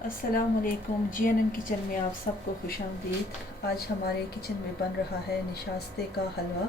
अस्सलामुअलैकुम। GNN kitchen में आप सबको खुशामदीद। आज हमारे किचन में बन रहा है निशास्ते का हलवा।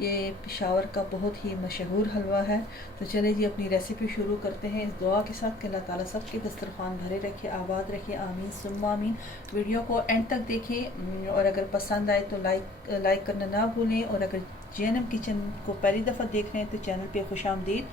ये पेशावर का बहुत ही मशहूर हलवा है। तो चले जी अपनी रेसिपी शुरू करते हैं इस दुआ के साथ कि अल्लाह ताला सबके दस्तरखान भरे रखे, आबाद रखे, आमीन सुम्मा आमीन। वीडियो को एंड तक देखें और अगर पसंद आए तो लाइक करना ना भूलें। और अगर GNN किचन को पहली दफ़ा देख रहे हैं तो चैनल पे खुशामदीद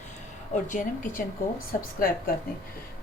और GNN किचन को सब्सक्राइब कर दें।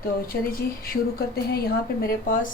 तो चलिए जी शुरू करते हैं। यहाँ पे मेरे पास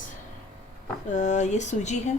ये सूजी है,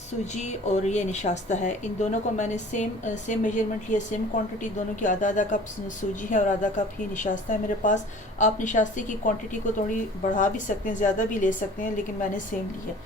सूजी और ये निशास्ता है। इन दोनों को मैंने सेम मेजरमेंट लिया, सेम क्वांटिटी, दोनों की आधा आधा कप सूजी है और आधा कप ही निशास्ता है मेरे पास। आप निशास्ते की क्वांटिटी को थोड़ी बढ़ा भी सकते हैं, ज़्यादा भी ले सकते हैं, लेकिन मैंने सेम लिया।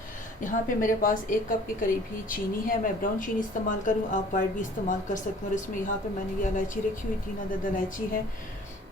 यहाँ पे मेरे पास 1 कप के करीब ही चीनी है। मैं ब्राउन चीनी इस्तेमाल करूँ, आप वाइट भी इस्तेमाल कर सकते हैं। और इसमें यहाँ पर मैंने ये इलायची रखी हुई, 3 अदद इलायची है।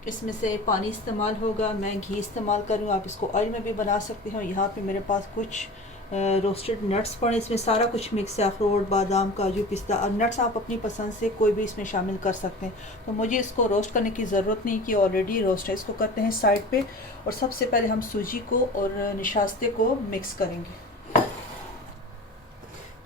इसमें से पानी इस्तेमाल होगा। मैं घी इस्तेमाल करूँ, आप इसको ऑयल में भी बना सकते हैं। यहाँ पे मेरे पास कुछ रोस्टेड नट्स पड़े, इसमें सारा कुछ मिक्स है, अखरोट, बादाम, काजू, पिस्ता। और नट्स आप अपनी पसंद से कोई भी इसमें शामिल कर सकते हैं। तो मुझे इसको रोस्ट करने की ज़रूरत नहीं कि ऑलरेडी रोस्ट है। इसको करते हैं साइड पे। और सबसे पहले हम सूजी को और निशास्ते को मिक्स करेंगे।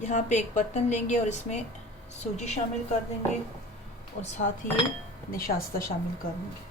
यहाँ पे एक बर्तन लेंगे और इसमें सूजी शामिल कर देंगे और साथ ही ये निशास्ता शामिल कर देंगे।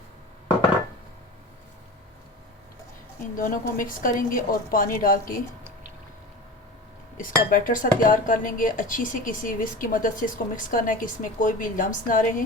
इन दोनों को मिक्स करेंगे और पानी डाल के इसका बैटर सा तैयार कर लेंगे। अच्छी सी किसी विस्क की मदद से इसको मिक्स करना है कि इसमें कोई भी लम्स ना रहे।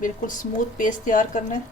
बिल्कुल स्मूथ पेस्ट तैयार करना है।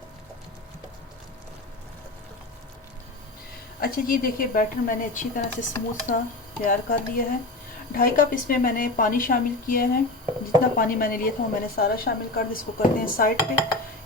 अच्छा जी, देखिए बैटर मैंने अच्छी तरह से स्मूथ सा तैयार कर लिया है। 2.5 कप इसमें मैंने पानी शामिल किया है। जितना पानी मैंने लिया था वो मैंने सारा शामिल कर दिया। इसको करते हैं साइड पे।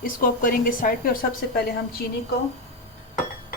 इसको अब करेंगे साइड पे। और सबसे पहले हम चीनी को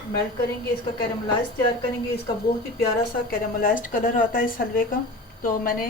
मेल्ट करेंगे, इसका कैरामलाइज तैयार करेंगे। इसका बहुत ही प्यारा सा कैरामलाइज्ड कलर आता है इस हलवे का। तो मैंने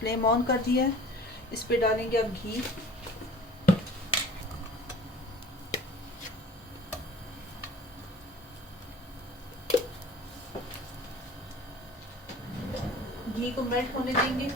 फ्लेम ऑन कर दिया है। इस पे डालेंगे अब घी। घी को मेल्ट होने देंगे।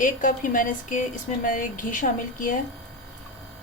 1 कप ही मैंने इसमें मैंने घी शामिल किया है।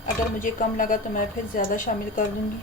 अगर मुझे कम लगा तो मैं फिर ज़्यादा शामिल कर दूंगी।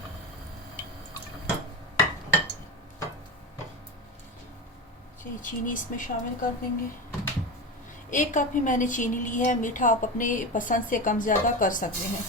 चीनी इसमें शामिल कर देंगे। 1 कप ही मैंने चीनी ली है। मीठा आप अपने पसंद से कम ज़्यादा कर सकते हैं।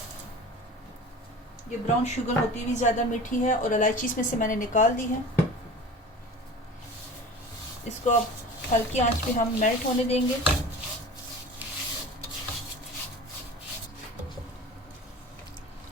ये ब्राउन शुगर होती हुई ज़्यादा मीठी है। और इलायची इसमें से मैंने निकाल दी है। इसको अब हल्की आंच पे हम मेल्ट होने देंगे।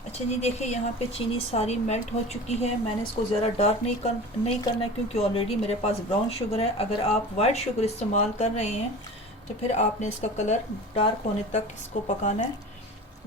अच्छा जी, देखिए यहाँ पे चीनी सारी मेल्ट हो चुकी है। मैंने इसको ज़रा डार्क नहीं करना क्योंकि ऑलरेडी मेरे पास ब्राउन शुगर है। अगर आप वाइट शुगर इस्तेमाल कर रहे हैं तो फिर आपने इसका कलर डार्क होने तक इसको पकाना है।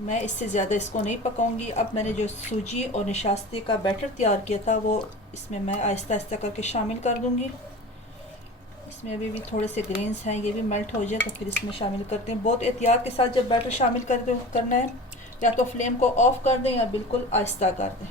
मैं इससे ज़्यादा इसको नहीं पकाऊंगी। अब मैंने जो सूजी और निशास्ते का बैटर तैयार किया था वो इसमें मैं आहिस्ता आहिस्ता करके शामिल कर दूँगी। इसमें अभी भी थोड़े से ग्रेन्स हैं, ये भी मेल्ट हो जाए तो फिर इसमें शामिल करते हैं। बहुत एहतियात के साथ जब बैटर शामिल करना है, या तो फ्लेम को ऑफ कर दें या बिल्कुल आहिस्ता कर दें।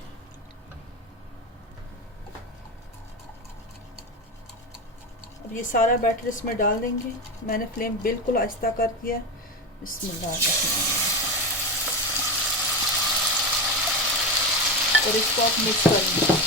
अब ये सारा बैटर इसमें डाल देंगे। मैंने फ्लेम बिल्कुल आहिस्ता कर दिया। बिस्मिल्लाह। और इसको आप मिक्स करेंगे।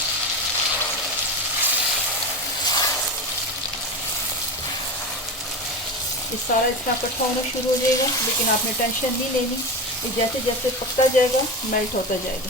ये सारा इसका इकट्ठा होना शुरू हो जाएगा, लेकिन आपने टेंशन नहीं लेनी। ये जैसे जैसे पकता जाएगा मेल्ट होता जाएगा।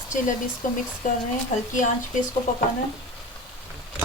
स्टिल अभी इसको मिक्स कर रहे हैं, हल्की आंच पे इसको पकाना है।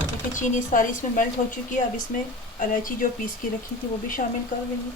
देखिए चीनी सारी इसमें मेल्ट हो चुकी है। अब इसमें इलायची जो पीस की रखी थी वो भी शामिल कर देंगे।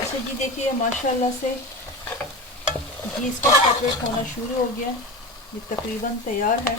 अच्छा जी, देखिए माशाल्लाह से घी इसका सेपरेट होना शुरू हो गया। ये तकरीबन तैयार है।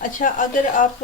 अच्छा, अगर आप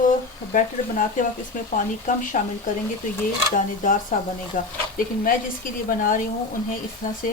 बैटर बनाते वक्त इसमें पानी कम शामिल करेंगे तो ये दानेदार सा बनेगा। लेकिन मैं जिसके लिए बना रही हूँ उन्हें इस तरह से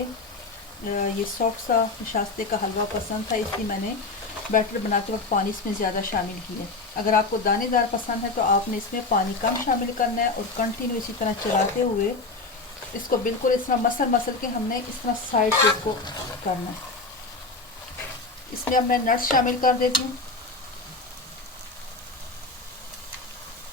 ये सॉफ्ट सा निशास्ते का हलवा पसंद था, इसलिए मैंने बैटर बनाते वक्त पानी इसमें ज़्यादा शामिल किया है। अगर आपको दानेदार पसंद है तो आपने इसमें पानी कम शामिल करना है और कंटिन्यू इसी तरह चलाते हुए इसको बिल्कुल इस तरह मसल के हमने इस तरह साइड से इसको करना है। इसमें अब मैं नट्स शामिल कर देती हूँ,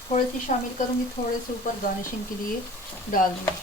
थोड़ी सी शामिल करूँगी, थोड़े से ऊपर गार्निशिंग के लिए डाल दूँगी।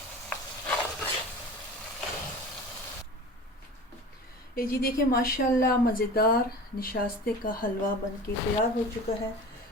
ये जी देखिए माशाल्लाह मज़ेदार निशास्ते का हलवा बनके तैयार हो चुका है।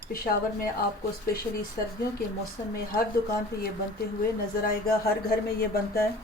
पेशावर में आपको स्पेशली सर्दियों के मौसम में हर दुकान पे ये बनते हुए नज़र आएगा, हर घर में ये बनता है।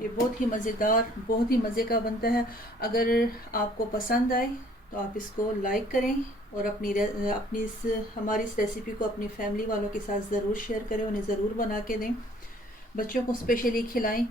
ये बहुत ही मज़ेदार, बहुत ही मज़े का बनता है। अगर आपको पसंद आए तो आप इसको लाइक करें और हमारी इस रेसिपी को अपनी फैमिली वालों के साथ ज़रूर शेयर करें, उन्हें ज़रूर बना के दें, बच्चों को स्पेशली खिलाएं।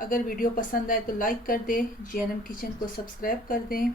अगर वीडियो पसंद आए तो लाइक कर दें, JNM किचन को सब्सक्राइब कर दें।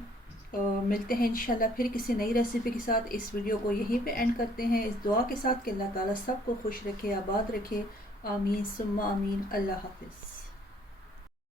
मिलते हैं इंशाल्लाह फिर किसी नई रेसिपी के साथ। इस वीडियो को यहीं पे एंड करते हैं इस दुआ के साथ कि अल्लाह ताला सबको खुश रखे, आबाद रखे। आमीन सुम्मा आमीन। अल्लाह हाफिज़।